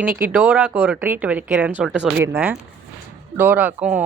இன்றைக்கி டோராக்கு ஒரு ட்ரீட் வைக்கிறேன்னு சொல்லியிருந்தேன். டோராக்கும்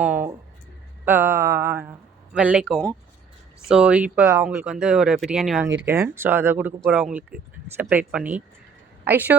வெள்ளைக்கும். ஸோ இப்போ அவங்களுக்கு வந்து ஒரு பிரியாணி வாங்கியிருக்கேன். ஸோ அதை கொடுக்க போகிறோம் அவங்களுக்கு செப்ரேட் பண்ணி. ஐஷு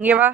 இங்கே வா.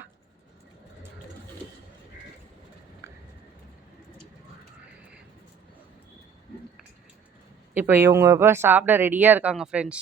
இப்போ இவங்க இப்போ சாப்பிட ரெடியாக இருக்காங்க ஃப்ரெண்ட்ஸ்.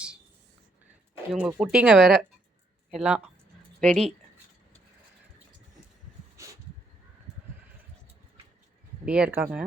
இவங்க குட்டிங்க வேறு எல்லாம் ரெடி. ரெடியாக இருக்காங்க.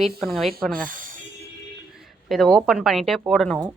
வெயிட் பண்ணுங்கள். இதை ஓப்பன் பண்ணிகிட்டே போடணும்.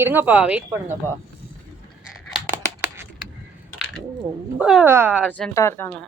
இருங்கப்பா, வெயிட் பண்ணுங்கப்பா. ரொம்ப அர்ஜென்ட்டாக இருக்காங்க.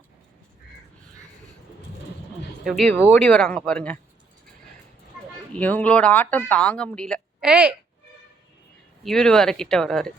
எப்படி ஓடி வராங்க பாருங்க. இவங்களோட ஆட்டம் தாங்க முடியல. இவரு வர கிட்ட வராரு.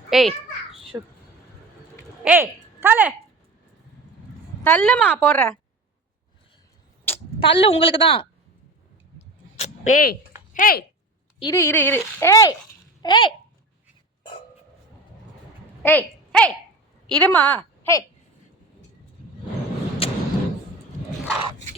தள்ளுமா போடுற தள்ளு, உங்களுக்கு தான். இரு இருமா.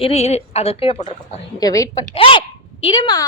இரு அதை கீழே போட்டிருக்க பாரு. இங்க வெயிட் பண்ண. இருமா,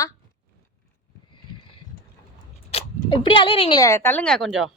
இப்படி அலையறீங்களே, தள்ளுங்க கொஞ்சம்.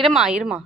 இருமா.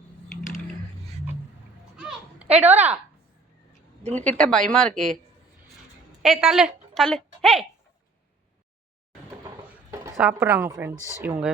டோரா, இதுங்க கிட்ட பயமா இருக்கு. தள்ளு. சாப்பிட்றாங்க ஃப்ரெண்ட்ஸ் இவங்க.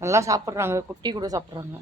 நல்லா சாப்பிட்றாங்க. குட்டி கூட சாப்பிட்றாங்க.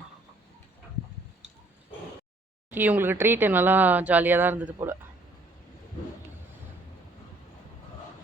இவங்களுக்கு ட்ரீட்டு நல்லா ஜாலியாக தான் இருந்தது போல்.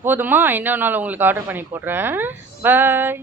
போதுமா? இன்னொரு நாள் உங்களுக்கு ஆர்டர் பண்ணி போடுறேன். பாய்.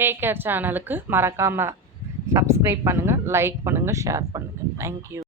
Take care. சேனலுக்கு மறக்காமல் சப்ஸ்கிரைப் பண்ணுங்கள், லைக் பண்ணுங்கள், ஷேர் பண்ணுங்கள். தேங்க்யூ.